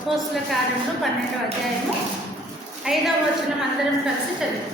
అపోస్తుల కార్యములు 12వ అధ్యాయము 5వ వచనం అందరం కలిసి చదువు.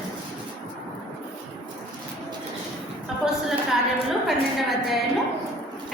అపోస్తుల కార్యములు 12వ అధ్యాయము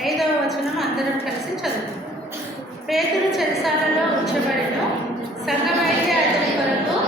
5వ వచనం అందరం కలిసి చదువు. పేతురు చెరసాలలో ఉంచబడెను. సంఘమైతే అతని కొరకు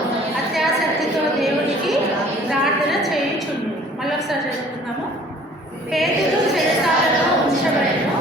అత్యాసక్తితో దేవునికి ప్రార్థన చేయుచుండు. మళ్ళొకసారి చదువుకుందాము. పేతురు చెరసాలలో ఉంచబడెను.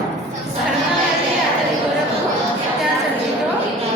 సంఘమైతే అతని కొరకు అత్యాసక్తితో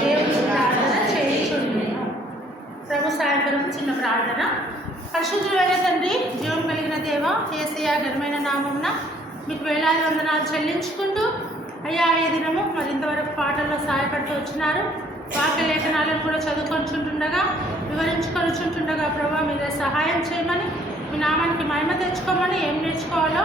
దేవునికి ప్రార్థన చేయుచుండు. ప్రభు సాయంత్రం చిన్న ప్రార్థన. పరిశుద్ధుడైన తండ్రి, జీవం కలిగిన దేవ, యేసయ్య ఘనమైన నామమున మీకు వేలాది వందనాలు చెల్లించుకుంటూ, అయ్యా ఈ దినము మరి ఇంతవరకు పాటల్లో సహాయపడుతూ వచ్చినారు. వాక్య లేఖనాలను కూడా చదువుకొనిచుంటుండగా, వివరించుకొనిచుంటుండగా ప్రభావ మీరే సహాయం చేయమని, మీ నామానికి మహిమ తెచ్చుకోమని, ఏం నేర్చుకోవాలో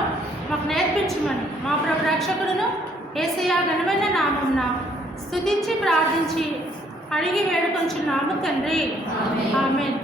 మాకు నేర్పించమని మా ప్రభు రక్షకుడును యేసయ్య ఘనమైన నామమున స్తుతించి ప్రార్థించి అడిగి వేడుకొంచున్నాము తండ్రి, ఆమేన్.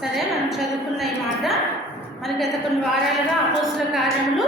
సరే, మనం చదువుకున్న ఈ మాట మనకి గత కొన్ని వారాలుగా అపోస్తుల కార్యములు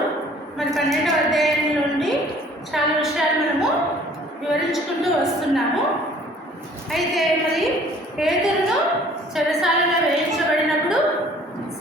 మరి 12వ అధ్యాయం నుండి చాలా విషయాలు మనము వివరించుకుంటూ వస్తున్నాము. అయితే మరి పేతురును చెరసాలలో వేయించబడినప్పుడు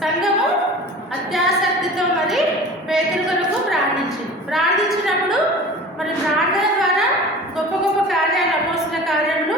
సంఘము అత్యాసక్తితో మరి పేతురు కొరకు ప్రార్థించినప్పుడు మరి ప్రార్థన ద్వారా గొప్ప గొప్ప కార్యాలు అపోస్తుల కార్యములు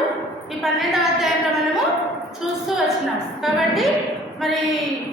ఈ 12వ అధ్యాయంలో మనము చూస్తూ వచ్చినాం. కాబట్టి మరి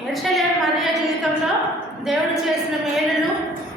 యెరూషలేము మరియ జీవితంలో దేవుడు చేసిన మేలులు,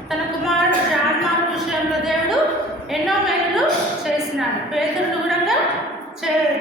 తన కుమారుడు జాన్ మార్కు విషయంలో దేవుడు ఎన్నో మేలులు చేసినాడు. పేతురును కూడా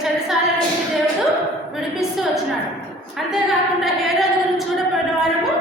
చెరసాల నుంచి దేవుడు విడిపిస్తూ వచ్చినాడు. అంతేకాకుండా హేరోదు గురించి చూడపోయిన వారము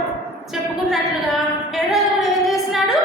చెప్పుకున్నట్లుగా హేరోదు కూడా ఏం చేసినాడు?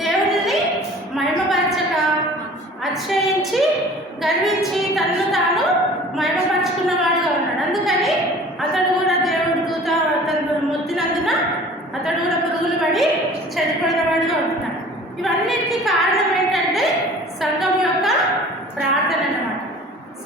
దేవుడిని మహిమపరచక అతిశయించి గర్వించి తనను తాను మహిమపరుచుకున్నవాడుగా ఉన్నాడు. అందుకని అతడు కూడా దేవుడు దూత అతను మొత్తినందున అతడు కూడా పురుగులు పడి చనిపోయినవాడుగా ఉంటున్నాడు. ఇవన్నిటికీ కారణం ఏంటంటే సంఘం యొక్క ప్రార్థన అన్నమాట.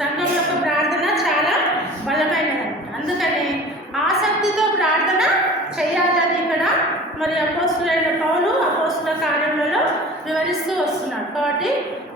సంఘం యొక్క ప్రార్థన చాలా బలమైనది. అందుకని ఆసక్తితో ప్రార్థన చేయాలని ఇక్కడ మరి అపోస్తులైన పౌలు అపోస్తుల కార్యములలో వివరిస్తూ వస్తున్నాడు. కాబట్టి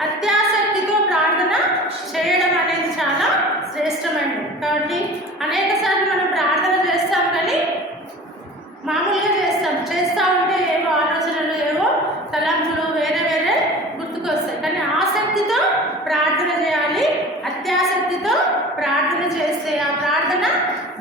అత్యాసక్తితో ప్రార్థన చేయడం అనేది చాలా శ్రేష్టమైనది. కాబట్టి అనేక సార్లు మనం ప్రార్థన చేస్తాం, కానీ మామూలుగా చేస్తూ ఉంటే ఏవో ఆలోచనలు, ఏవో తలంపులు వేరే వేరే గుర్తుకొస్తాయి. కానీ ఆసక్తితో ప్రార్థన చేయాలి. అత్యాసక్తితో ప్రార్థన చేస్తే ఆ ప్రార్థన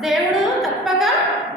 దేవుడు తప్పక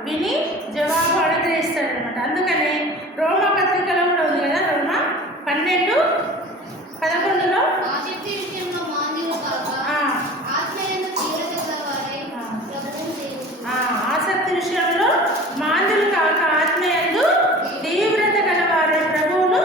విని జవాబు అనుగ్రహిస్తాడు అనమాట. అందుకని రోమా పత్రికలో కూడా ఉంది కదా, రోమా 12:11 ఆసక్తి విషయంలో మాంద్యులు కాక ఆత్మయందు తీవ్రత గలవారే ప్రభువును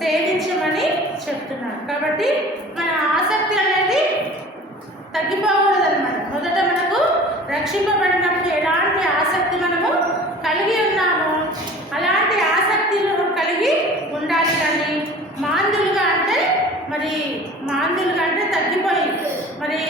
సేవించమని చెప్తున్నారు. కాబట్టి మన ఆసక్తి అనేది తగ్గిపోకూడదు అనమాట. మొదట మనకు రక్షింపబడినప్పుడు ఎలాంటి ఆసక్తి మనము కలిగి ఉన్నామో అలాంటి ఆసక్తిని కలిగి ఉండాలి. కానీ మాంద్యులుగా అంటే తగ్గిపోయి మరి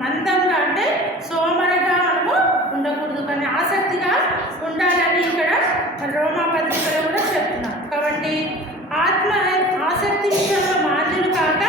మందంగా అంటే సోమరగా మనము ఉండకూడదు, కానీ ఆసక్తిగా ఉండాలని ఇక్కడ రోమా పత్రికలో కూడా చెప్తున్నారు. కాబట్టి ఆసక్తి విషయంలో మాంద్యులు కాక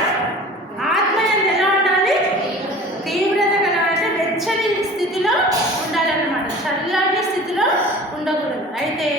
ఆత్మయందు ఎలా ఉండాలి? తీవ్రత గల అంటే వెచ్చని స్థితిలో ఉండాలన్నమాట. చల్లని స్థితిలో ఉండకూడదు. అయితే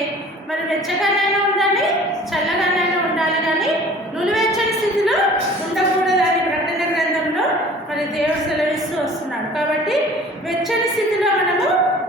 మరి వెచ్చగానైనా ఉండాలి, చల్లగానైనా ఉండాలి, కానీ నులివెచ్చని స్థితిలో ఉండకూడదు అని ప్రకటన గ్రంథంలో మరి దేవుడు సెలవిస్తూ వస్తున్నాడు. కాబట్టి వెచ్చని స్థితిలో మనము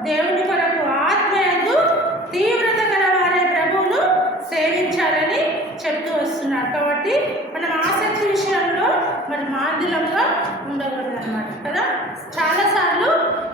దేవుని కొరకు ఆత్మయందు తీవ్రత గల వారే ప్రభువును సేవించాలని చెప్తూ వస్తున్నాడు. కాబట్టి మనం ఆసక్తి విషయంలో మరి మాంద్యులంగా ఉండకూడదు అనమాట కదా. చాలాసార్లు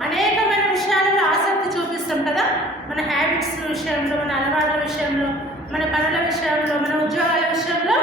అనేకమైన విషయాలలో ఆసక్తి చూపిస్తాం కదా. మన హ్యాబిట్స్ విషయంలో, మన అలవాట్ల విషయంలో, మన పనుల విషయంలో, మన ఉద్యోగాల విషయంలో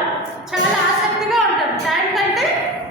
చాలా ఆసక్తిగా ఉంటాం. టైం కంటే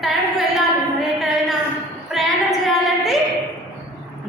టైంకి వెళ్ళాలి. మరి ఎక్కడైనా ప్రయాణం చేయాలంటే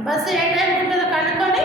బస్సు ఏ టైంకి ఉంటుందో కనుక్కొని,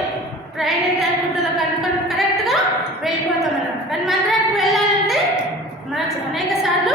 ట్రైన్ ఏ టైంకి ఉంటుందో కనుక్కొని కరెక్ట్గా వెళ్ళిపోతాం మనం. కానీ మందిరానికి వెళ్ళాలంటే మనకు అనేక సార్లు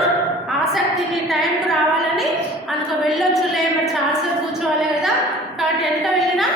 ఆసక్తిని టైంకి రావాలని అందుకు వెళ్ళొచ్చులే, మరి చాలాసేపు కూర్చోవాలి కదా. కాబట్టి ఎంత వెళ్ళినా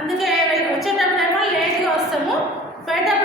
అందుకే వచ్చేటప్పుడేమో లేట్గా వస్తాము, పోయేటప్పుడు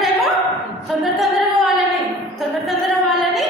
తొందరగా వాళ్ళని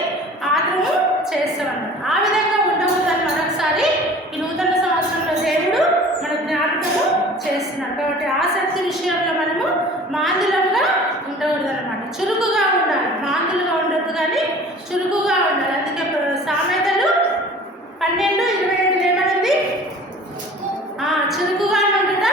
ఆదరము చేస్తామన్నమాట. ఆ విధంగా ఉండకూడదని మరొకసారి ఈ నూతన సంవత్సరంలో దేవుడు మన జ్ఞాపకము చేస్తున్నాడు. కాబట్టి ఆసక్తి విషయంలో మనము మాందులంగా ఉండకూడదు అనమాట. చురుకుగా ఉండాలి, మాందులుగా ఉండొద్దు కానీ చురుకుగా ఉండాలి. అందుకే సామెతలు 12:27 ఏమనింది? చురుకుగా ఉండుట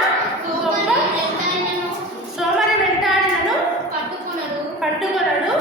గొప్ప, సోమరి వెంటాడినను పట్టుకొనడు,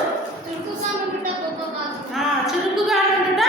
చురుకుగా ఉండుట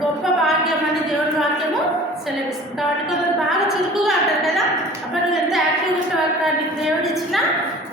గొప్ప భాగ్యం అని దేవుని వాక్యము సెలవిస్తుంది. కాబట్టి కొందరు బాగా చురుకుగా అంటారు కదా, అప్పుడు నువ్వు ఎంత యాక్టివ్గా ఉంటావు అక్కడ, నీకు దేవుడు ఇచ్చిన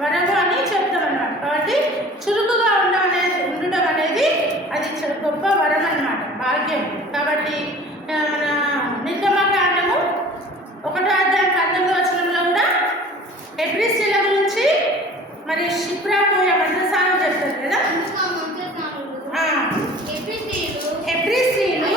వరము అని చెప్తామన్నమాట. కాబట్టి చురుకుగా ఉండడం అనేది అది గొప్ప వరం అన్నమాట, భాగ్యం. కాబట్టి మన నిర్గమకాండము 1:19 కూడా హెబ్రీ స్త్రీల గురించి మరి షిప్రా పోయే మంత్రసానం చెప్తారు కదా. హెబ్రీ స్త్రీలు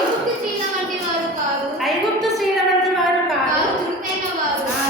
ఐగుప్తు స్త్రీల వంటి వారు కాదు,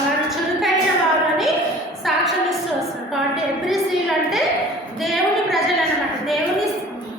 వారు చురుకైన వారు అని సాక్ష్యం ఇస్తూ వస్తారు. కాబట్టి హెబ్రీ స్త్రీలు అంటే దేవుని ప్రజలు అన్నమాట, దేవుని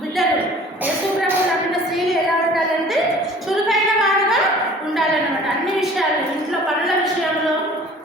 బిడ్డలు. యేసు ప్రభువు నమ్మిన స్త్రీలు ఎలా ఉండాలంటే చురుకైన వారుగా ఉండాలన్నమాట. అన్ని విషయాల్లో, ఇంట్లో పనుల విషయంలో,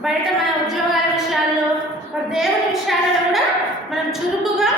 బయట మన ఉద్యోగాల విషయాల్లో, దేవుని విషయాలలో కూడా మనం చురుకుగా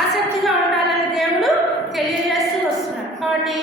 ఆసక్తిగా ఉండాలని దేవుడు తెలియజేస్తూ వస్తున్నాడు. కాబట్టి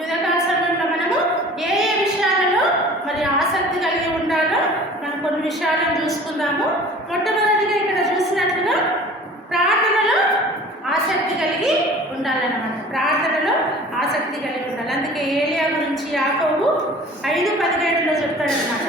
ఉదయకాల సమయంలో మనము ఏ విషయాలలో మరి ఆసక్తి కలిగి ఉండాలో మనం కొన్ని విషయాలను చూసుకుందాము. మొట్టమొదటిగా ఇక్కడ చూసినట్లుగా ప్రార్థనలో ఆసక్తి కలిగి ఉండాలన్నమాట. ప్రార్థనలో ఆసక్తి కలిగి ఉండాలి. అందుకే ఏలియా గురించి యాకోబు 5:17 చెప్తాడన్నమాట.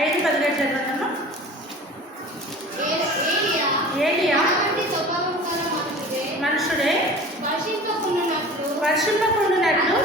5:17 చదవమ్మా. ఏలియా మనుషుడే వర్షింపకుండునట్లు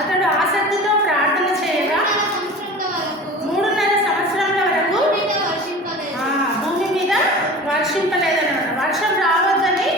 అతడు ఆసక్తితో ప్రార్థన చేయగా 3.5 సంవత్సరాల వరకు భూమి మీద వర్షింపలేదన్నమాట. వర్షం రావద్దని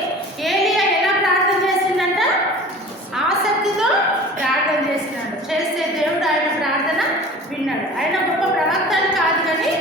ఏలియా ఎలా ప్రార్థన చేసిందంట? ఆసక్తితో ప్రార్థన చేసినాడు. చేస్తే దేవుడు ఆయన ప్రార్థన విన్నాడు. ఆయన గొప్ప ప్రవక్తలు కాదు కానీ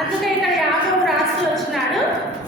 అందుకే ఇక్కడ యాకోబు రాస్తూ వచ్చినాడు,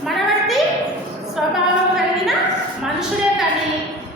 మన వంటి స్వభావం కలిగిన మనుషుడే కానీ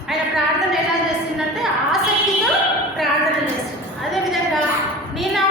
ఆయన ప్రార్థన ఎలా చేసిందంటే ఆసక్తితో ప్రార్థన చేసింది. అదేవిధంగా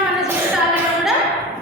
మన జీవితాలలో కూడా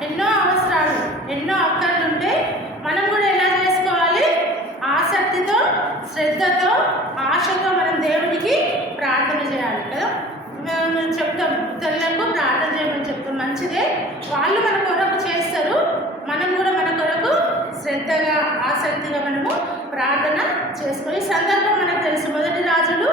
ఎన్నో అవసరాలు, ఎన్నో అక్కర్లు ఉంటే మనం కూడా ఎలా చేసుకోవాలి? ఆసక్తితో, శ్రద్ధతో, ఆశతో మనం దేవునికి ప్రార్థన చేయాలి కదా. మేము చెప్తాం తల్లకు ప్రార్థన చేయమని చెప్తాం, మంచిదే. వాళ్ళు మన కొరకు చేస్తారు, మనం కూడా మన కొరకు శ్రద్ధగా, ఆసక్తిగా మనము ప్రార్థన చేసుకొని. సందర్భం మనకు తెలుసు. 1 రాజులు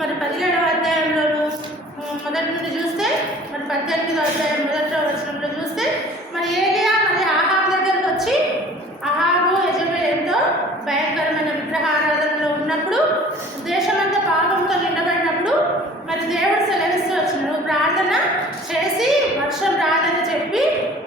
మరి 17వ అధ్యాయంలోను మొదటి నుండి చూస్తే, మరి 18వ అధ్యాయం 1వ వచనంలో చూస్తే, మరి ఏలియా మరి ఆహాబు దగ్గరకు వచ్చి, ఆహాబు యెజెబెల్ ఎంతో భయంకరమైన విగ్రహారాధనలో ఉన్నప్పుడు, దేశమంతా పాపంతో నిండబడినప్పుడు మరి దేవుడు సెలవిస్తూ వచ్చినాడు, ప్రార్థన చేసి వర్షం రాదని చెప్పి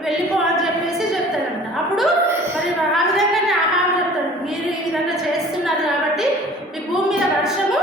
వెళ్ళిపో అని చెప్పేసి చెప్తాడంట. అప్పుడు మరి ఆ విధంగానే ఆహాబు చెప్తాడు, మీరు ఈ విధంగా చేస్తున్నారు కాబట్టి ఈ భూమి మీద వర్షము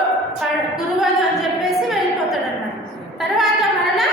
కురవదు అని చెప్పేసి వెళ్ళిపోతాడన్నమాట. తర్వాత మరలా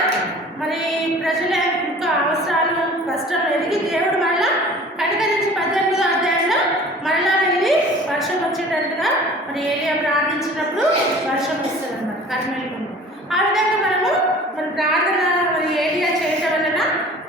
మరి ప్రజల యొక్క అవసరాలు, కష్టం ఎదిగి దేవుడు మరలా కనికరించి 18వ అధ్యాయంలో మరలా వెళ్ళి వర్షం వచ్చేటట్టుగా మరి ఏలియా ప్రార్థించినప్పుడు వర్షం వస్తుంది అన్నమాట, కర్మేలుకుంది. ఆ విధంగా మనము మరి ప్రార్థన మరి ఏలియా చేయటం వలన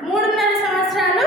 3.5 సంవత్సరాలు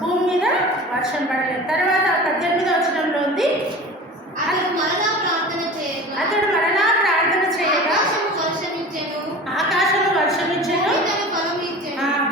భూమి మీద వర్షం పడలేదు. తర్వాత 18వ వచనంలో ఉంది, అతడు మరలా ప్రార్థన చేయగా ఆకాశము వర్షమిచ్చెను,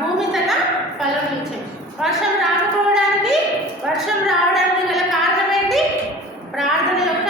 భూమి తన ఫలం ఇచ్చెను. వర్షం రావడానికి గల కారణం ఏంటి? ప్రార్థన యొక్క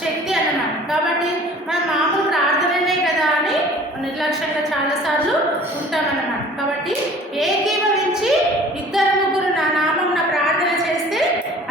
శక్తి అన్నమాట. కాబట్టి మనం మామూలు ప్రార్థననే కదా అని నిర్లక్ష్యంగా చాలాసార్లు ఉంటామన్నమాట. కాబట్టి ఏకీభవించి 2-3 నా నామమున ప్రార్థన చేస్తే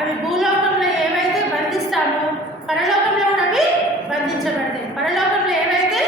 అవి భూలోకంలో ఏవైతే బంధిస్తామో పరలోకంలో కూడా అవి బంధించబడతాయి. పరలోకంలో ఏవైతే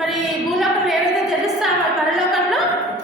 మరి భూలోకంలో ఏవైతే తెలుస్తామో పరలోకంలో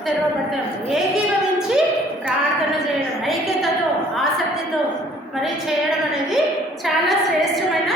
తెరవబడతాయి. ఏకీభవించి ప్రార్థన చేయడం, ఐక్యతతో, ఆసక్తితో మరి చేయడం అనేది చాలా శ్రేష్టమైన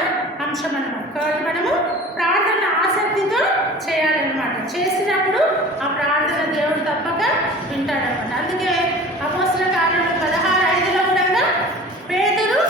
అంశం అన్నమాట. కాబట్టి మనము ప్రార్థన ఆసక్తితో చేయాలన్నమాట. చేసినప్పుడు ఆ ప్రార్థన దేవుడు తప్పక వింటాడన్నమాట. అందుకే అపోస్తల కార్యములు 16:5 కూడా పేతురు,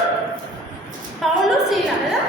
పౌలు, సీల కదా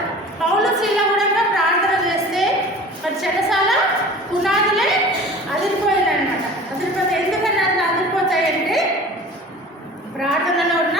ప్రార్థనలో ఉన్న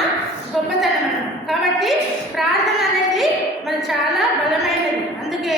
గొప్పతనం. కాబట్టి ప్రార్థన అనేది మరి చాలా బలమైనది. అందుకే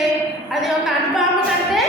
అది ఒక అనుభవం కంటే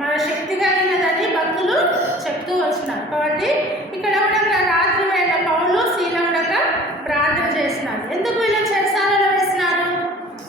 మన శక్తి కలిగినదని భక్తులు చెప్తూ వచ్చినారు. కాబట్టి ఇక్కడ కూడా రాత్రి వేళ పౌలు శీల కూడా ప్రార్థన చేస్తున్నారు. ఎందుకు వీళ్ళు చెరసాలలో వేస్తున్నారు?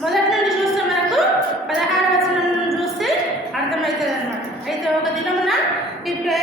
మొదటి నుండి చూస్తే మనకు 16వ వచనం నుండి చూస్తే అర్థమవుతుంది అనమాట. అయితే ఒక దినమున వీళ్ళు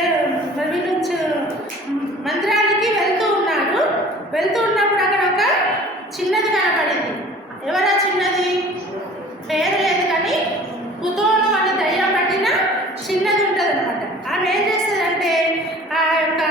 మందిరానికి వెళ్తూ ఉన్నప్పుడు అక్కడ ఒక చిన్నది కనపడింది. ఎవరా చిన్నది? పేరు లేదు కానీ కుతోను అని దయ్యం పట్టిన చిన్నది ఉంటుంది అనమాట. ఆమె ఏం చేస్తుందంటే ఆ యొక్క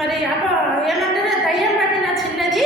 మరి ఏమంటారు దయ్యం పట్టిన చిన్నది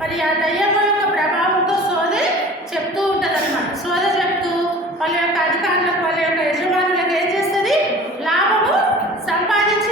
మరి ఆ దయ్యం యొక్క ప్రభావంతో సోదె చెప్తూ ఉంటుంది అనమాట. సోదె చెప్తూ వాళ్ళ యొక్క అధికారులకు వాళ్ళ యొక్క యజమానులకు ఏం చేస్తుంది? లాభము సంపాదించి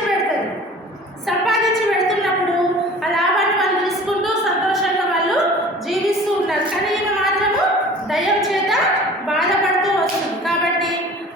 పెడుతున్నప్పుడు ఆ లాభాన్ని వాళ్ళు తీసుకుంటూ సంతోషంగా వాళ్ళు జీవిస్తూ ఉన్నారు. కానీ ఈమె మాత్రము దయ్యం చేత బాధపడుతూ వస్తుంది. కాబట్టి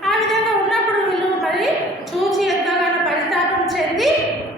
ఆ విధంగా ఉన్నప్పుడు వీళ్ళు మరి చూసి ఎంతగానో పరితాపం చెంది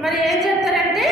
మరి ఏం చెప్తారంటే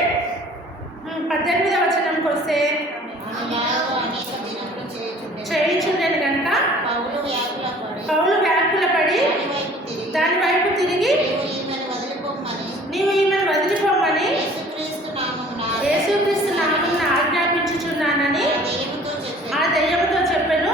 18వ వచనంకి వస్తే చేయించుండేది కనుక పౌలు వ్యాకుల పడి దాని వైపు తిరిగి నీవు ఈమెను వదిలిపోమని యేసుక్రీస్తు నామమున ఆజ్ఞాపించుచున్నానని ఆ దయ్యముతో చెప్పెను.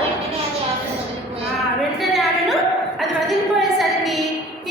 వెంటనే ఆమెను అది వదిలిపోయేసరికి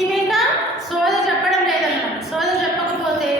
ఈమె ఇంకా సోద చెప్పడం లేదన్నమాట. సోద చెప్పకపోతే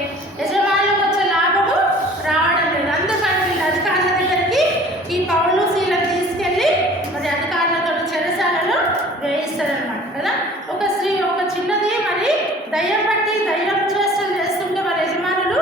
యజమానులకు వచ్చే లాభము రావడం లేదు. అందుకని వీళ్ళు అధికారుల దగ్గరికి ఈ పౌలు శీలను తీసుకెళ్ళి మరి అధికారులతో చెరసాలలో వేయిస్తారనమాట కదా. ఒక స్త్రీ ఒక చిన్నది మరి దయ్యం పట్టి దయ్యం చేస్తుంటే వాళ్ళ యజమానులు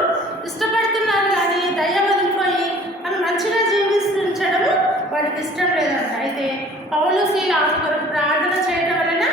ఇష్టపడుతున్నారు కానీ దయ్యం వదిలిపోయి ఆమె మంచిగా జీవించడము వాళ్ళకి ఇష్టం లేదంట. అయితే పౌలు శీల ఆమె కొరకు ప్రార్థన చేయడం వలన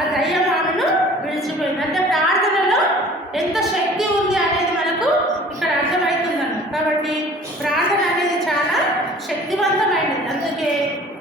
ఆ దయ్యం ఆమెను విడిచిపోయింది. అంటే ప్రార్థనలో ఎంత శక్తి ఉంది అనేది మనకు ఇక్కడ అర్థమవుతుందన్న. కాబట్టి ప్రార్థన అనేది చాలా శక్తివంతమైనది. అందుకే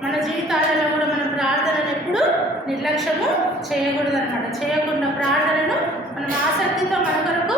మన జీవితాలలో కూడా మనం ప్రార్థనను ఎప్పుడు నిర్లక్ష్యము చేయకూడదు అనమాట. చేయకుండా ప్రార్థనను మనం ఆసక్తితో మన కొరకు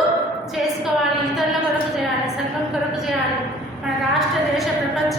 చేసుకోవాలి, ఇతరుల కొరకు చేయాలి, సంఘం కొరకు చేయాలి, మన రాష్ట్ర దేశ ప్రపంచ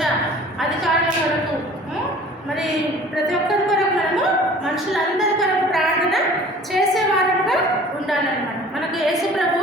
అధికారుల కొరకు మరి ప్రతి ఒక్కరి కొరకు మనము మనుషులందరి కొరకు ప్రార్థన చేసేవారుగా ఉండాలన్నమాట. మనకు యేసు ప్రభు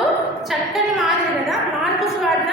చక్కని మాదిరి కదా. మార్కు సువార్త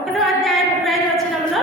1వ అధ్యాయం 35వ వచనంలో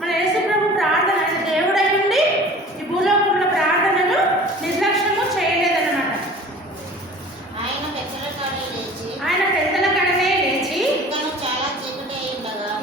మన యేసు ప్రభు ప్రార్థన ఆయన దేవుడై ఉండి ఈ భూలోకంలో ప్రార్థనను నిర్లక్ష్యము చేయలేదన్నమాట. ఆయన పెద్దల కడనే లేచి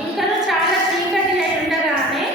ఇంకను చాలా చీకటి అయి ఉండగానే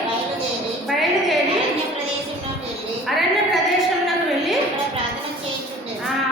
బయలుదేరి అరణ్య ప్రదేశంలోకి వెళ్ళి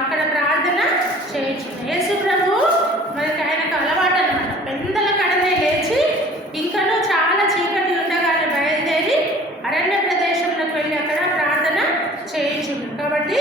అక్కడ ప్రార్థన చేయించుండే. యేసు ప్రభు మనకి ఆయనకు అలవాటు అనమాట. పెద్దల కడనే లేచి ఇంకను చాలా చీకటి ఉండగానే బయలుదేరి అరణ్య ప్రదేశంలోకి వెళ్ళి అక్కడ ప్రార్థన చేయించుండు. కాబట్టి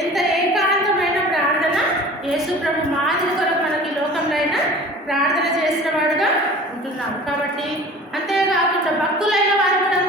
ఎంత ఏకాంతమైన ప్రార్థన యేసు ప్రభు మాదిరి కొరకు మనకి లోకంలో అయినా ప్రార్థన చేసిన వాడుగా ఉంటున్నాము. కాబట్టి అంతేకాకుండా భక్తులైన వారు కూడా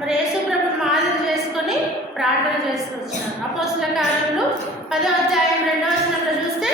మరి యేసు ప్రభు మాదిరి చేసుకొని ప్రార్థన చేస్తూ వచ్చినారు. అపోస్తుల కార్యములు 10వ అధ్యాయం 2వ వచనంలో చూస్తే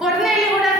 కొర్నేలి కూడా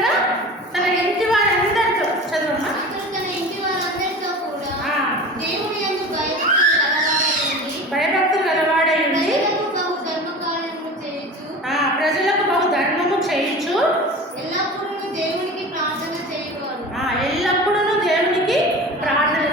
తన ఇంటి వారందరితో చదవమ్మా భయభక్తులు గలవాడై ఉండి ప్రజలకు బహు ధర్మము చేయించు ఎల్లప్పుడూ దేవునికి ప్రార్థన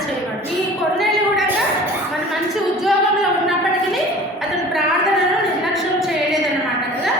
చేయవాడు. ఈ కొర్నేలి కూడా మన మంచి ఉద్యోగంలో ఉన్నప్పటికీ అతను ప్రార్థనను నిర్లక్ష్యం చేయలేదన్నమాట కదా.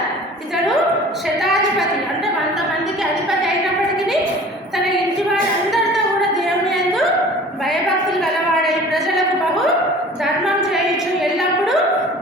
ఇతడు శతాధిపతి అంటే 100 మందికి అధిపతి అయినప్పటికీ తన ఇంటి వారందరితో కూడా దేవుని యందు భయభక్తులు గలవాడై ప్రజలకు బహు ధర్మం చేయించు ఎల్లప్పుడూ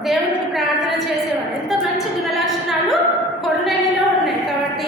దేవునికి ప్రార్థన చేసేవాడు. ఎంత మంచి గుణలక్షణాలు కొర్నేలిలో ఉన్నాయి. కాబట్టి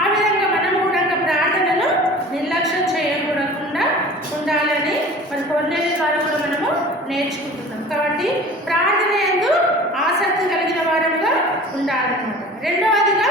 ఆ విధంగా మనం కూడా ప్రార్థనను నిర్లక్ష్యం చేయకూడకుండా ఉండాలని మరి కొర్నేలి ద్వారా కూడా మనము నేర్చుకుంటున్నాం. కాబట్టి ప్రార్థన యందు ఆసక్తి కలిగిన వారుగా ఉండాలన్నమాట. రెండవదిగా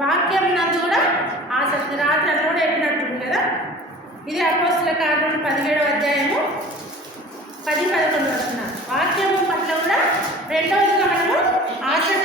వాక్యం నందు కూడా ఆసక్తి. రాత్రి అని కూడా చెప్పినట్టుంది కదా. ఇది అపోస్తుల కార్యములు 17వ అధ్యాయము 10-11 వచనాలు. వాక్యము పట్ల కూడా రెండవదిగా మనము ఆసక్తి.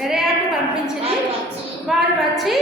బెరయాకు పంపించింది. వారు వచ్చి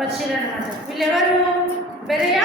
వచ్చిరనమాట. వీళ్ళెవరు? బెరయా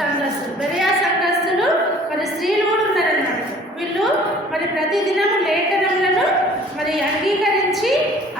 సంఘస్థులు. బెరయా సంఘస్థులు మరి స్త్రీలు కూడా ఉన్నారనమాట. వీళ్ళు మరి ప్రతిదినము లేఖనములను మరి అంగీకరించి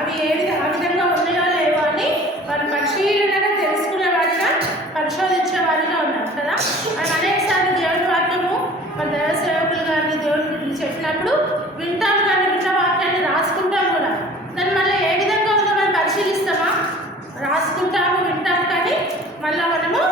అవి ఆ విధంగా ఉన్నాయో లేవో అని వాళ్ళు పరిశీలనగా తెలుసుకునే వారిగా పరిశోధించే వారిగా ఉన్నారు కదా. మనం అనేకసార్లు దేవుని వాక్యము మన దైవ సేవకులు కానీ దేవుని గురించి చెప్పినప్పుడు వింటాం, కానీ విన్న వాక్యాన్ని రాసుకుంటాం కూడా. దాన్ని మళ్ళీ ఏ విధంగా ఉందో మనం పరిశీలిస్తామా? రాసుకుంటాము, వింటాము, కానీ మళ్ళీ మనము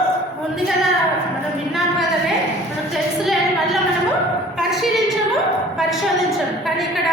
ఉంది కదా, మనం విన్నాం కదలే, మనకు తెలుసులే అని మళ్ళీ మనము పరిశీలించము, పరిశోధించము. కానీ ఇక్కడ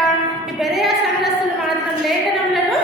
ఈ బెరయా సంఘస్థులు మాత్రం లేఖనములను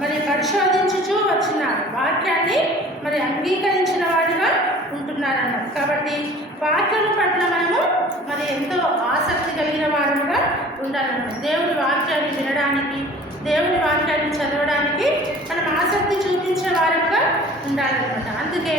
మరి పరిశోధించుచూ వచ్చినారు, వాక్యాన్ని మరి అంగీకరించిన వాడిగా ఉంటున్నారన్నారు. కాబట్టి వాక్యం పట్ల మనము మరి ఎంతో ఆసక్తి కలిగిన వారుగా ఉండాలన్నమాట. దేవుని వాక్యాన్ని వినడానికి, దేవుని వాక్యాన్ని చదవడానికి మనం ఆసక్తి చూపించే వారుగా ఉండాలన్నమాట. అందుకే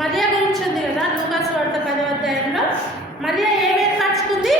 మరియా గురించి ఉంది కదా, లూకా సువార్త 10వ అధ్యాయంలో. మరియా ఏమి ఏర్పరచుకుంది?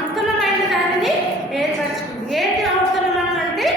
ఉత్తమమైన దానిని ఏర్పరచుకుంది. ఏంటి ఉత్తమం అంటే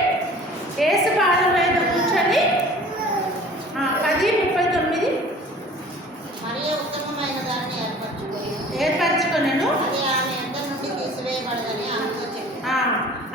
యేసు పాదం మీద కూర్చొని 10:39 ఏర్పరచుకొనెను,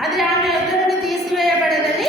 అది ఆమె యొద్ద నుండి తీసివేయబడదని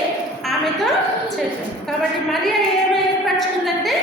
ఆమెతో చెప్పాను. కాబట్టి మరియా ఏమి ఏర్పరచుకుందంటే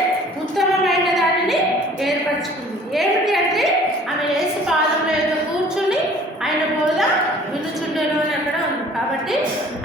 ఉత్తమమైన దానిని ఏర్పరచుకుంది. ఏమిటి అంటే ఆమె యేసు పాదంలో ఏదో కూర్చుని ఆయన బోధ వినుచుండెను అని అక్కడ ఉంది. కాబట్టి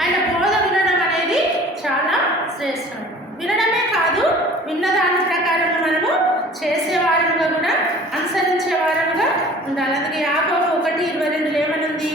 ఆయన బోధ వినడం అనేది చాలా శ్రేష్టం. వినడమే కాదు, విన్న దాని ప్రకారం మనము చేసేవారముగా కూడా అనుసరించేవారముగా ఉండాలి. అందుకే యాకోబు 1:22 ఏమనుంది?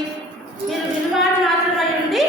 మీరు వినువారు మాత్రమై ఉండి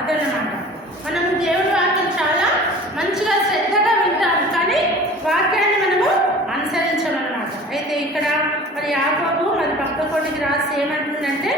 అదన్నమాట. మనము దేవుడి వాక్యం చాలా మంచిగా శ్రద్ధగా వింటాము, కానీ వాక్యాన్ని మనము అనుసరించమన్నమాట. అయితే ఇక్కడ మరి యాకోబు మరి పక్కకోటికి రాసి ఏమంటుందంటే,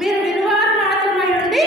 మీరు వినువారు మాత్రమై ఉండి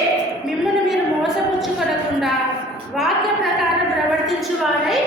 మిమ్మల్ని మీరు మోసపుచ్చుకొనకుండా వాక్య ప్రకారం ప్రవర్తించేవారై,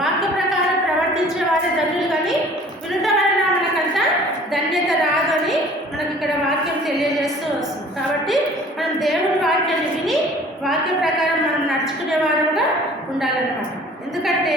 వాక్య ప్రకారం ప్రవర్తించే వారి ధన్యులు, కానీ వినుట వలన మనకంత ధన్యత రాదని మనకి ఇక్కడ వాక్యం తెలియజేస్తూ వస్తుంది. కాబట్టి మనం దేవుడి వాక్యాన్ని విని వాక్య ప్రకారం మనం నడుచుకునే వారంగా ఉండాలన్నమాట. ఎందుకంటే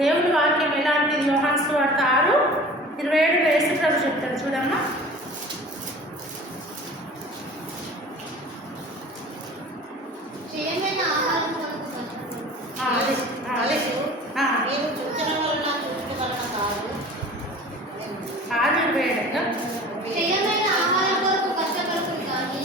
దేవుని వాక్యం ఎలాంటిది? యోహాను సువార్త 6:27 యేసు ప్రభు చెప్తారు, చూడమ్మా.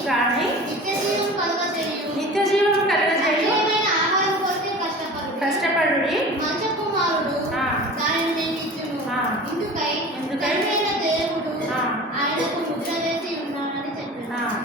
కానీ నిత్య జీవం కలుగజేయు కష్టపడుడి.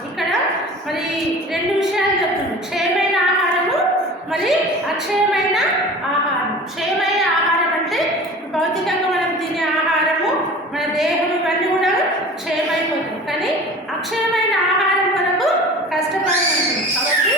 ఇక్కడ మరి 2 విషయాలు చెప్తుంది. క్షయమైన ఆహారము, మరి అక్షయమైన ఆహారం. క్షయమైన ఆహారం అంటే భౌతికంగా మనం తినే ఆహారము, మన దేహం, ఇవన్నీ కూడా క్షయమైపోతుంది. కానీ అక్షయమైన ఆహారం కొరకు కష్టపడుతుంది. కాబట్టి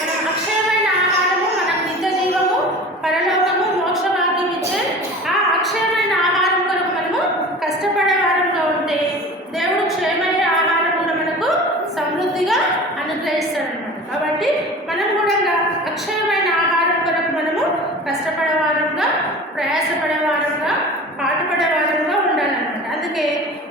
మనం అక్షయమైన ఆహారము, మనకు నిత్య జీవము, పరలోకము, మోక్ష భాగ్యం ఇచ్చే ఆ అక్షయమైన ఆహారం కొరకు మనము కష్టపడే వారంగా ఉంటే దేవుడు క్షయమైన ఆహారం కూడా మనకు సమృద్ధిగా అనుగ్రహిస్తాడనమాట. కాబట్టి మనం కూడా అక్షయమైన ఆహారం కొరకు మనము కష్టపడే వారంగా, ప్రయాసపడే వారంగా, పాటుపడే వారంగా ఉండాలన్నమాట. అందుకే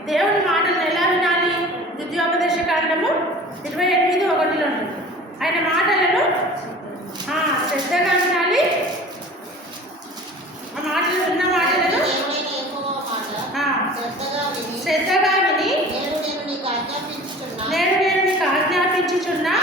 దేవుని మాటలను ఎలా వినాలి? ద్వితీయోపదేశ కాండము 28:1 ఉంటుంది. ఆయన మాటలను శ్రద్ధగా వినాలి. ఆ మాటలు ఉన్న మాటలను శ్రద్ధగా విని, నేను నీకు ఆజ్ఞాపించుచున్నా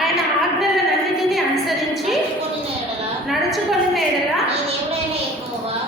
ఆయన ఆజ్ఞలన్నిటినీ అనుసరించి నడుచుకొని ఎడల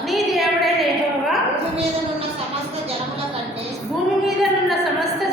నీ దేవుడైన యెహోవా భూమి మీద ఉన్న సమస్త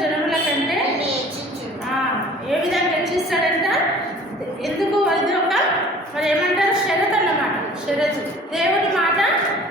జనముల కంటే ఏ విధంగా హెచ్చిస్తాడంట? ఎందుకు? అది ఒక మరి ఏమంటారు, షరతు అన్నమాట. షరతు దేవుని మాట.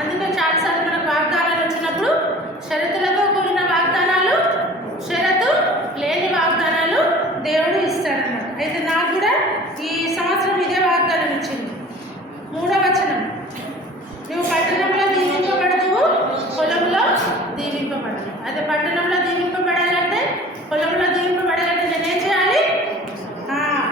అందుకే చాలాసార్లు మనకు వాగ్దానాలు వచ్చినప్పుడు షరతులతో కూడిన వాగ్దానాలు, షరతు లేని వాగ్దానాలు దేవుడు ఇస్తాడన్నమాట. అయితే నాకు కూడా ఈ సంవత్సరం ఇదే వాగ్దానం ఇచ్చింది. 3వ వచనం, నువ్వు పట్టణంలో దీవింపబడదువు, పొలంలో దీవింపబడదు.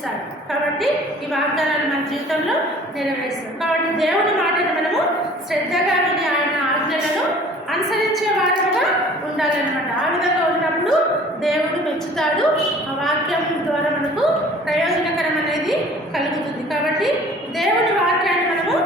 ఉంచిస్తాడు. కాబట్టి ఈ వాగ్దానాలు మన జీవితంలో నెరవేరుస్తాడు. కాబట్టి దేవుని మాటను మనము శ్రద్ధగా విని ఆయన ఆజ్ఞలను అనుసరించే వారముగా ఉండాలన్నమాట. ఆ విధంగా ఉన్నప్పుడు దేవుడు మెచ్చుతాడు. ఆ వాక్యం ద్వారా మనకు ప్రయోజనకరం అనేది కలుగుతుంది. కాబట్టి దేవుని వాక్యాన్ని మనము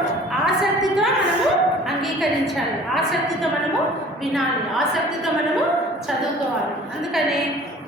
ఆసక్తితో మనము అంగీకరించాలి, ఆసక్తితో మనము వినాలి, ఆసక్తితో మనము చదువుకోవాలి. అందుకని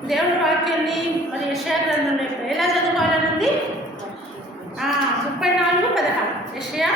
దేవుని వాక్యాన్ని మరి యెషయా గ్రంథంలో ఎలా చదువుకోవాలని ఉంది? 34:16 యెషయా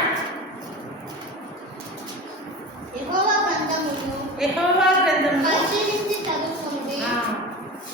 యెహోవా గ్రంథమును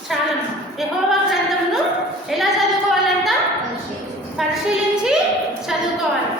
చాలా యెహోవా గ్రంథమును ఎలా చదువుకోవాలంట? పరిశీలించి చదువుకోవాలి.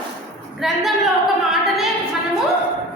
గ్రంథంలో ఒక మాటనే మనము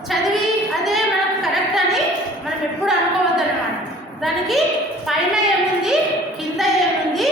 చదివి అదే మనకు కరెక్ట్ అని మనం ఎప్పుడు అనుకోవద్దన్నమాట. దానికి పైన ఏముంది, కింద ఏముంది,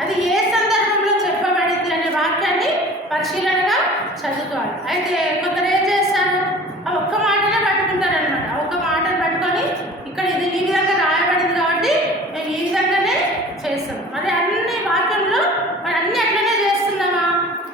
అది ఏ సందర్భంలో చెప్పబడింది అనే వాక్యాన్ని పరిశీలనగా చదువుకోవాలి. అయితే కొందరు ఏం చేస్తారు, ఆ ఒక్క మాటనే పట్టుకుంటారనమాట. ఆ ఒక్క మాటను పట్టుకొని ఇక్కడ ఇది ఈ విధంగా రాయబడింది కాబట్టి మేము ఈ విధంగానే చేస్తాం. మరి అన్ని వాక్యంలో మరి అన్ని అట్లనే చేస్తున్నామా?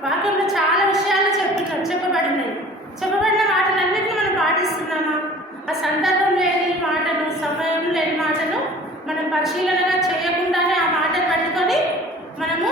వాక్యంలో చాలా విషయాలు చెప్పబడినాయి. చెప్పబడిన మాటలన్నింటినీ మనం పాటిస్తున్నామా? ఆ సందర్భం లేని మాటను, సమయం లేని మాటను మనం పరిశీలనగా చేయకుండానే ఆ మాటను పట్టుకొని మనము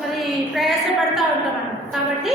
మరి ప్రయాసపడుతూ ఉంటాం. కాబట్టి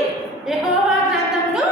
యెహోవా గ్రంథంలో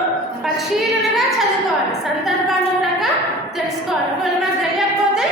పరిశీలనగా చదువుకోవాలి, సందర్భానుగుణంగా తెలుసుకోవాలి. ఒకవేళ మనకు తెలియకపోతే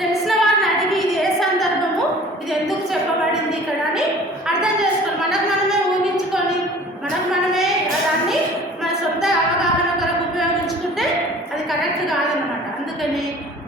తెలిసిన వారిని అడిగి ఇది ఏ సందర్భము, ఇది ఎందుకు చెప్పబడింది ఇక్కడ అని అర్థం చేసుకోవాలి. మనకు మనమే ఊహించుకొని మనకు మనమే దాన్ని మన సొంత అవగాహన కొరకు ఉపయోగించుకుంటే అది కరెక్ట్ కాదన్నమాట. అందుకని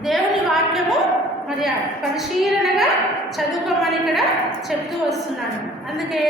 దేవుని వాక్యము మరి పరిశీలనగా చదువుకోమని ఇక్కడ చెప్తూ వస్తున్నాను. అందుకే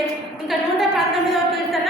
ఇంకా 119వ కీర్తన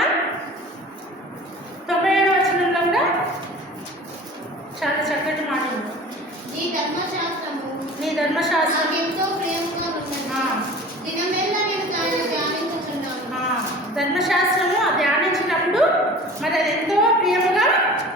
97వ వచనంలో కూడా చాలా చక్కటి మాట ఉంది. నీ ధర్మశాస్త్రం ఎంతో ప్రియముగా ధర్మశాస్త్రము ధ్యానించినప్పుడు మరి అది ఎంతో ప్రియముగా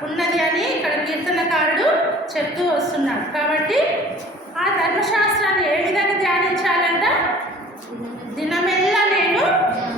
ఉన్నది అని ఇక్కడ కీర్తనకారుడు చెప్తూ వస్తున్నాడు. కాబట్టి ఆ ధర్మశాస్త్రాన్ని ఏ విధంగా ధ్యానించాలంట? దినమెల్లా నేను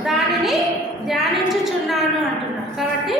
దానిని ధ్యానించుచున్నాను అంటున్నాను. కాబట్టి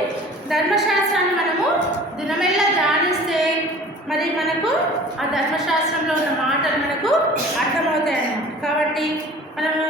ధర్మశాస్త్రాన్ని మనము దినమెల్లా ధ్యానిస్తే మరి మనకు ఆ ధర్మశాస్త్రంలో ఉన్న మాటలు మనకు అర్థమవుతాయి అన్నమాట. కాబట్టి మనము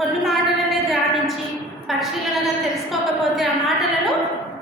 కొన్ని మాటలనే ధ్యానించి పరిశీలనగా తెలుసుకోకపోతే ఆ మాటలను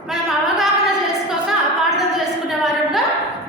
మనం అవగాహన చేసుకోక అపార్థం చేసుకునే వారంగా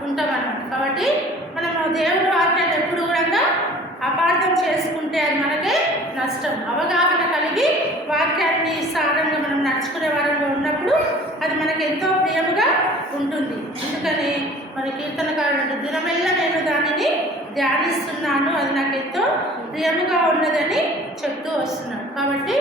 ఉంటామన్నమాట. కాబట్టి మనము దేవుని వాక్యాన్ని ఎప్పుడు కూడా అపార్థం చేసుకుంటే అది మనకే నష్టం. అవగాహన కలిగి వాక్యాన్ని సారంగా మనం నడుచుకునే వారంగా ఉన్నప్పుడు అది మనకు ఎంతో ప్రియముగా ఉంటుంది. అందుకని మరి కీర్తనకారుడు దినమెల్లా నేను దానిని ధ్యానిస్తున్నాను, అది నాకు ఎంతో ప్రియముగా ఉన్నదని చెప్తూ వస్తున్నాను. కాబట్టి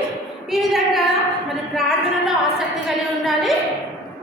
ఈ విధంగా మరి ప్రార్థనలో ఆసక్తి కలిగి ఉండాలి,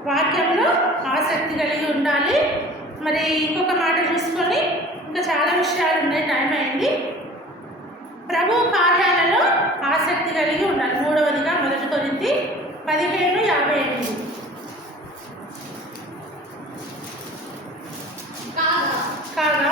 వాక్యంలో ఆసక్తి కలిగి ఉండాలి. మరి ఇంకొక మాట చూసుకొని ఇంకా చాలా విషయాలు ఉన్నాయి, టైం అయింది. ప్రభు కార్యాలలో ఆసక్తి కలిగి ఉండాలి. 3వదిగా 1 కొరింథీ 15:58 కాగా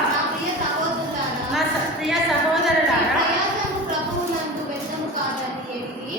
నా ప్రియ సహోదరులారా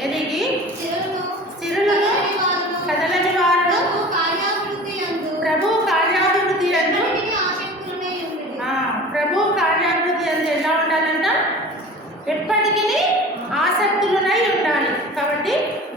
ఎరిగి స్థిరులను కదలని వారు ప్రభు కార్యాభివృద్ధి అందు ఎలా ఉండాలంట? ఎప్పటికీ ఆసక్తులనై ఉండాలి. కాబట్టి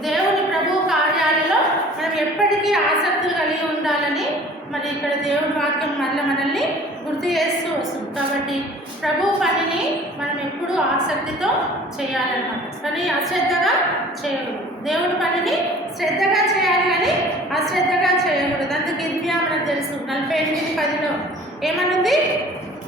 దేవుని ప్రభు కార్యాలలో మనం ఎప్పటికీ ఆసక్తులు కలిగి ఉండాలని మరి ఇక్కడ దేవుని వాక్యం మనల్ని గుర్తు చేస్తూ వస్తుంది. కాబట్టి ప్రభు పనిని మనం ఎప్పుడూ ఆసక్తితో చేయాలన్నమాట. కానీ అశ్రద్ధగా చేయకూడదు. దేవుడి పనిని శ్రద్ధగా చేయాలి కానీ అశ్రద్ధగా చేయకూడదు. అందుకే ఇర్మియా మనకు తెలుసు 48:10 ఏమనుంది?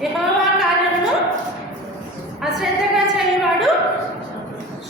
యెహోవా కార్యమును అశ్రద్ధగా చేయవాడు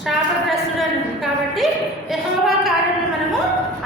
శాపగ్రస్తుడు అని. కాబట్టి యెహోవా కార్యమును మనము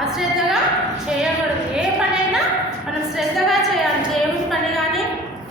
అశ్రద్ధగా చేయకూడదు. ఏ పనైనా మనం శ్రద్ధగా చేయాలి. దేవుని పని కానీ,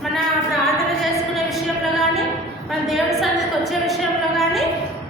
మన ప్రార్థన చేసుకునే విషయంలో కానీ, మన దేవుని సన్నిధికి వచ్చే విషయంలో కానీ,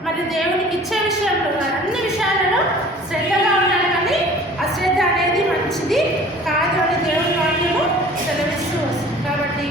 మరి దేవునికి ఇచ్చే విషయంలో కానీ, అన్ని విషయాలలో శ్రద్ధగా ఉండాలి. కానీ అశ్రద్ధ అనేది మంచిది కాదు అని దేవుని వాక్యము సెలవిస్తూ వస్తుంది. కాబట్టి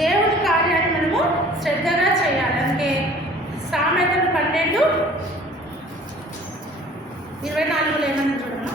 దేవుని కార్యాన్ని మనము శ్రద్ధగా చేయాలి. అందుకే సామెతలు 12 24లో ఏమన్నా చూడమ్మా.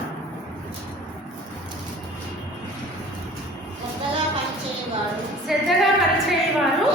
శ్రద్ధగా పనిచేయవారు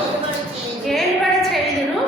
ఏలుబడి చేయుదురు,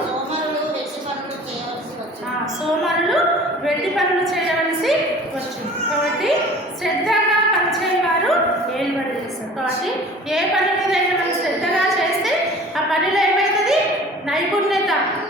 సోమరులు వెట్టి పనులు చేయవలసి వచ్చింది. కాబట్టి శ్రద్ధగా పనిచేయవారు ఏలుబడి చేస్తారు. కాబట్టి ఏ పని మీద మనం శ్రద్ధగా చేస్తే ఆ పనిలో ఏమవుతుంది,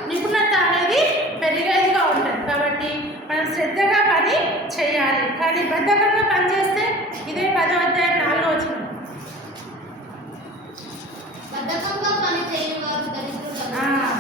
నిపుణత అనేది పెరిగేదిగా ఉంటుంది. కాబట్టి మనం శ్రద్ధగా పని చేయాలి. కానీ బద్ధకంగా పని చేస్తే ఇదే 10వ అధ్యాయం 4వ వచనం.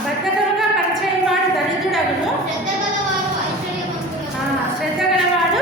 బద్ధకంగా పనిచేయవాడు దరిద్రుడగును, శ్రద్ధ గలవాడు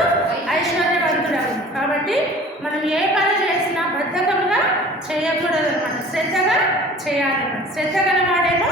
ఐశ్వర్యవంతుడగును. కాబట్టి మనం ఏ పని చేసినా బద్ధకంగా చేయకూడదు అన్నమాట, శ్రద్ధగా చేయాలన్నమాట. శ్రద్ధ గలవాడేమో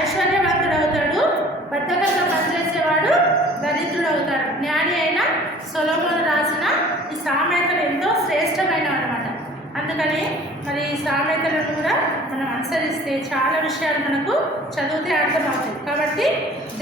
ఐశ్వర్యవంతుడు అవుతాడు, బద్ధకంగా పనిచేసేవాడు దరిద్రుడు అవుతాడు. జ్ఞాని అయిన సొలొమోను రాసిన ఈ సామెతలు ఎంతో శ్రేష్టమైనవి అన్నమాట. అందుకని మరి ఈ సామెతలను కూడా మనం అనుసరిస్తే చాలా విషయాలు మనకు చదివితే అర్థమవుతాయి. కాబట్టి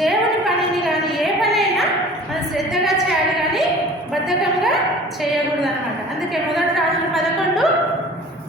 దేవుని పనిని కానీ ఏ పని అయినా మనం శ్రద్ధగా చేయాలి, కానీ బద్ధకంగా చేయకూడదు అనమాట. అందుకే 1 రాజులు 11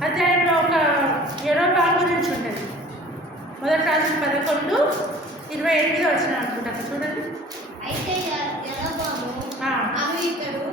అధ్యాయంలో ఒక యెరోబాము గురించి ఉంటుంది. 1 రాజులు 11:28 వచ్చిన అనుకుంటా, చూడండి. అయితే యెరోబాము ఇతడు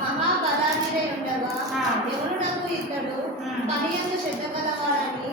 మహాబలాఢ్యుడై ఉండగా దేవుడునకు ఇతడు పనియందు శ్రద్ధ గలవాడని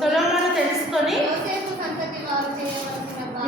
సొలొమోను తెలుసుకొని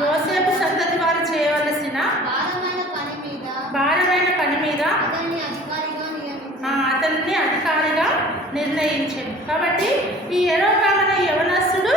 యోసేపు సంతతి వారు చేయవలసిన భారమైన పని మీద అతన్ని అధికారిగా నిర్ణయించాడు. కాబట్టి ఈ యెరోబాము అనే యవనస్తుడు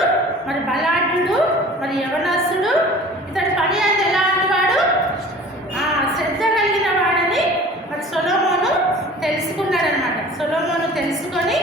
మరి బలాఢ్యుడు, మరి యవనస్తుడు. ఇతడు పని అంటే ఎలా ఉన్నవాడు, శ్రద్ధ కలిగిన వాడని మరి సొలొమోను తెలుసుకున్నాడనమాట. సొలొమోను తెలుసుకొని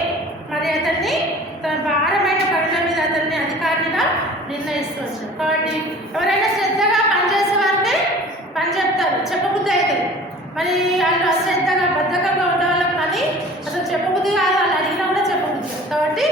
మరి అతన్ని తన భారమైన పనుల మీద అతన్ని అధికారిగా నిర్ణయిస్తూ వచ్చాడు. కాబట్టి ఎవరైనా శ్రద్ధగా పనిచేసే వారికే పని చెప్తారు, చెప్పబుద్ధి అవుతుంది. మరి వాళ్ళు అశ్రద్ధగా బద్ధకంగా ఉండేవాళ్ళకి పని అసలు చెప్పబుద్ధి కాదు, వాళ్ళు అడిగినా కూడా చెప్పబుద్ధి కాదు. కాబట్టి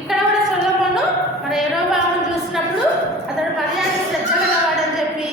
ఇక్కడ కూడా సొలొమోను మరి యెరోబామును చూసినప్పుడు అతడు పని శ్రద్ధగా వాడని చెప్పి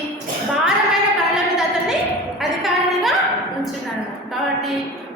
భారమైన పనుల మీద అతన్ని అధికారిగా ఉంచున్నాడు. కాబట్టి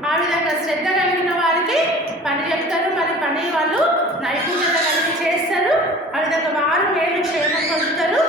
ఆ విధంగా శ్రద్ధ కలిగిన వారికి పని చెప్తారు, మరి పని వాళ్ళు నైపుణ్యత కలిగి చేస్తారు. ఆ విధంగా వారు మేలు క్షేమం పొందుతారు,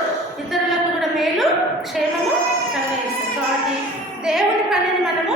ఇతరులకు కూడా మేలు క్షేమము కలిగిస్తారు. కాబట్టి దేవుని పనిని మనము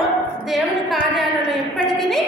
దేవుని కార్యాలలో ఎప్పటికీ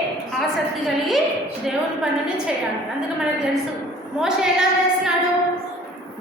ఆసక్తి కలిగి దేవుని పనిని చేయాలి. అందుకే మనకు తెలుసు మోషే ఎలా చేస్తున్నాడు,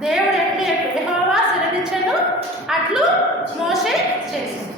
దేవుడు ఎట్లు యెహోవా సెలవిచ్చాడు అట్లు మోషే చేసింది.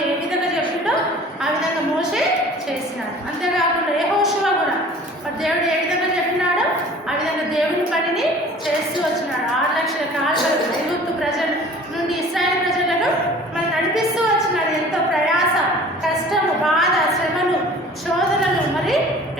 ఏ విధంగా చెప్పిండో ఆ విధంగా మోషే చేసినాడు. అంతేకాకుండా యెహోషువ కూడా మరి దేవుడు ఏ విధంగా చెప్పినాడో ఆ విధంగా దేవుని పనిని చేస్తూ వచ్చినాడు. 6 లక్షల కాళ్ళ ఐగుప్తు ప్రజల నుండి ఇశ్రాయేలు ప్రజలను మరి నడిపిస్తూ వచ్చినాడు. ఎంతో ప్రయాస, కష్టము, బాధ, శ్రమలు, శోధనలు మరి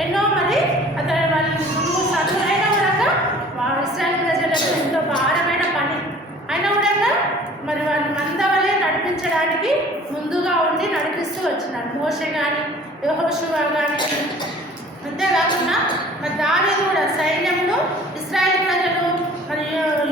ఎన్నో మరి అతని వాళ్ళు ముందు సదులైన కూడా ఇశ్రాయేలు ప్రజలకు ఎంతో భారమైన పని అయినా కూడా మరి వాళ్ళు మందవలే నడిపించడానికి ముందుగా ఉండి నడిపిస్తూ వచ్చినారు మోషే కానీ యెహోషువ కానీ. అంతేకాకుండా మరి దావీదు కూడా సైన్యమును ఇశ్రాయేలు ప్రజలు మరి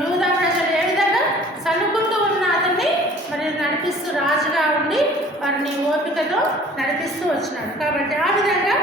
యూదా ప్రజలు ఏ విధంగా సన్నుకుంటూ ఉన్న అతన్ని మరి నడిపిస్తూ రాజుగా ఉండి వారిని ఓపికతో నడిపిస్తూ వచ్చినాడు. కాబట్టి ఆ విధంగా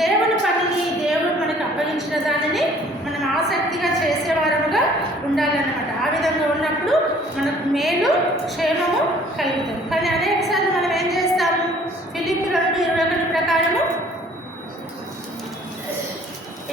దేవుని పనిని దేవుడు మనకు అప్పగించిన దానిని మనం ఆసక్తిగా చేసేవారముగా ఉండాలన్నమాట. ఆ విధంగా ఉన్నప్పుడు మనకు మేలు క్షేమము కలుగుతుంది. కానీ అనేకసార్లు మనం ఏం చేస్తాము, ఫిలిప్పీ 2:21 ప్రకారము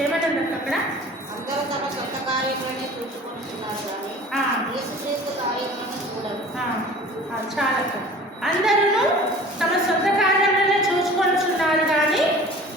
ఏమంటుంది అక్కడ, అందరూ తమ సొంత కార్యములనే చూసుకుంటున్నారు కానీ యేసుక్రీస్తు కార్యములను చూడరు. చాలా అందరూ తమ సొంత కార్యములనే చూసుకొనుచున్నారు కానీ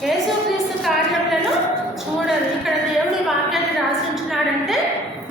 యేసుక్రీస్తు కార్యములను చూడరు. ఇక్కడ దేవుడి వాక్యాన్ని రాసించున్నాడంటే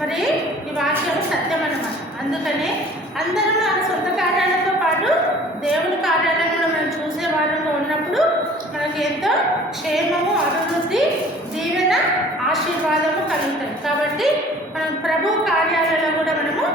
మరి ఈ వాక్యం సత్యం అన్నమాట. అందుకనే అందరూ మన సొంత కార్యాలతో పాటు దేవుని కార్యాలను కూడా మనం చూసే వారంగా ఉన్నప్పుడు మనకి ఎంతో క్షేమము, అభివృద్ధి, దీవెన, ఆశీర్వాదము కలుగుతాయి. కాబట్టి మనం ప్రభు కార్యాలలో కూడా మనము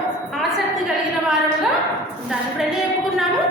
ఆసక్తి కలిగిన వారముగా ఉండాలి. ఇప్పుడు ఎన్ని చెప్పుకున్నాము,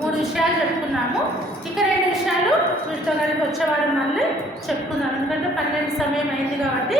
3 విషయాలు చెప్పుకున్నాము. ఇక 2 విషయాలు వీటితో కలిపి వచ్చేవారు మళ్ళీ చెప్పుకుందాం. ఎందుకంటే 12 సమయం అయింది కాబట్టి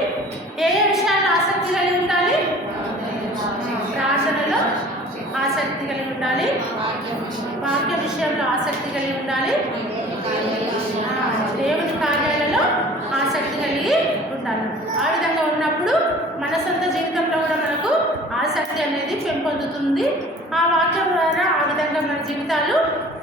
ఏ విషయాలు ఆసక్తి కలిగి ఉండాలి, ప్రార్థనలో ఆసక్తి కలిగి ఉండాలి. వాక్య విషయంలో ఆసక్తి కలిగి ఉండాలి. దేవుని కార్యాలలో ఆసక్తి కలిగి ఉండాలి. ఆ విధంగా ఉన్నప్పుడు మన సొంత జీవితంలో కూడా మనకు ఆసక్తి అనేది పెంపొందుతుంది. ఆ వాక్యం ద్వారా ఆ విధంగా మన జీవితాలు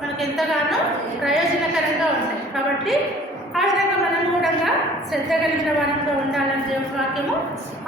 మనకు ఎంతగానో ప్రయోజనకరంగా ఉంటాయి. కాబట్టి ఆ విధంగా మనం కూడా శ్రద్ధ కలిగిన వారంగా ఉండాలని దేవుని వాక్యము,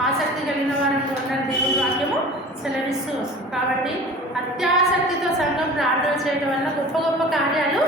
ఆసక్తి కలిగిన వారంగా ఉండాలని దేవుని వాక్యము సెలవిస్తూ వస్తుంది. కాబట్టి అత్యాసక్తితో సంఘం ప్రార్థన చేయడం వల్ల గొప్ప గొప్ప కార్యాలు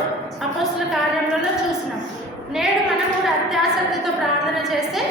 అపోస్తుల కార్యంలో చూసినాం. నేడు మనం కూడా అత్యాసక్తితో ప్రార్థన చేస్తే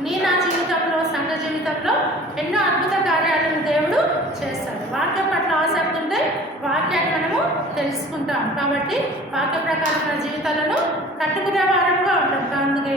నా జీవితంలో, సంఘ జీవితంలో ఎన్నో అద్భుత కార్యాలను దేవుడు చేస్తాడు. వాక్యం పట్ల ఆసక్తి ఉంటే వాక్యాన్ని మనము తెలుసుకుంటాం. కాబట్టి వాక్య ప్రకారం మన జీవితాలను కట్టుకునే వారంగా ఉంటాం. అందుకే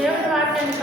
దేవుడి వాక్యాన్ని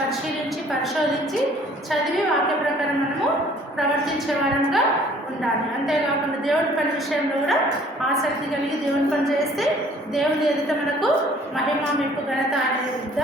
పరిశోధించి చదివి వాక్య ప్రకారం మనము ప్రవర్తించే వారంగా ఉండాలి. అంతేకాకుండా దేవుని పని విషయంలో కూడా ఆసక్తి కలిగి దేవుని పని చేస్తే దేవుని ఎదుట మనకు మహిమ, మెప్పు, ఘనత అనేది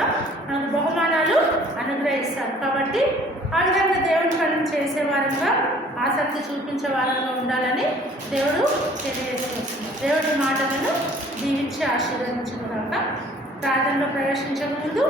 మనకు బహుమానాలు అనుగ్రహిస్తారు. కాబట్టి ఆ విధంగా దేవుని పని చేసే వారంగా, ఆసక్తి చూపించే వారంగా ఉండాలని దేవుడు తెలియజేస్తుంది. దేవుడి మాటలను దీవించి ఆశీర్వదించుకున్నాక ప్రార్థనలో ప్రవేశించక ముందు